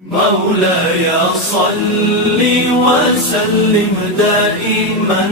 مولاي صل وسلم دائما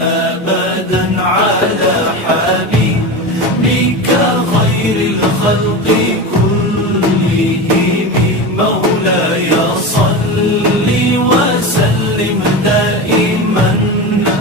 أبدا على حبيبك خير الخلق كلهم. مولاي صل وسلم دائما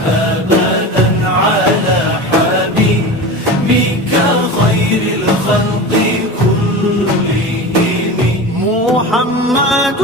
أبدا على حبيبك خير الخلق كلهم. محمد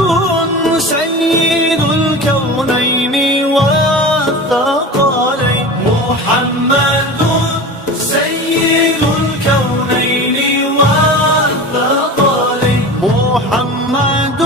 سيد الكونين والثقلين. محمد سيد الكونين والثقلين. محمد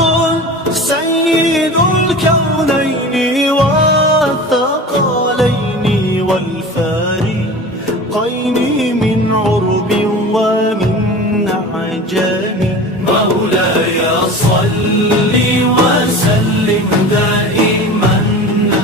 سيد الكونين والثقلين والفارقين من عرب ومن عجم. مولاي صل وسلم دائما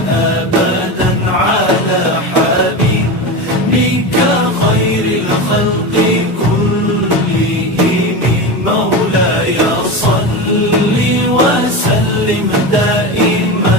أبدا على حبيبك خير الخلق كلهم. مولاي صل وسلم دائما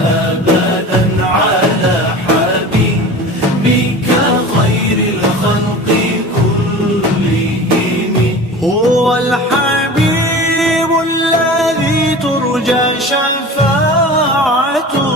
أبدا على حبيبك خير الخلق كلهم. هو الحبيب الذي ترجى شفاعته.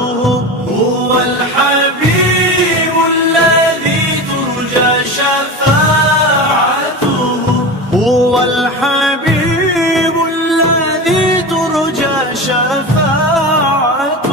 هو الحبيب الذي ترجى شفاعته. هو الحبيب الذي ترجى شفاعته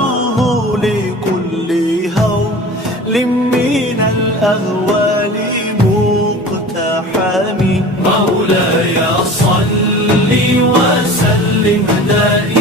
لكل هول من الأهوال مقتحم. مولاي صل وسلم دائما